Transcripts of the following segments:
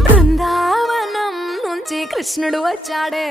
బృందావనం నుంచి కృష్ణుడు వచ్చాడే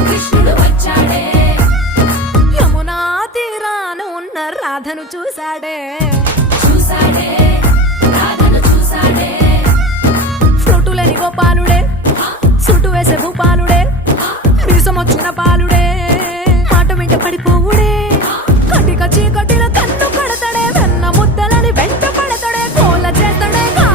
కృష్ణుడు వచ్చాడే యమునా తీరాన ఉన్న రాధను చూశాడే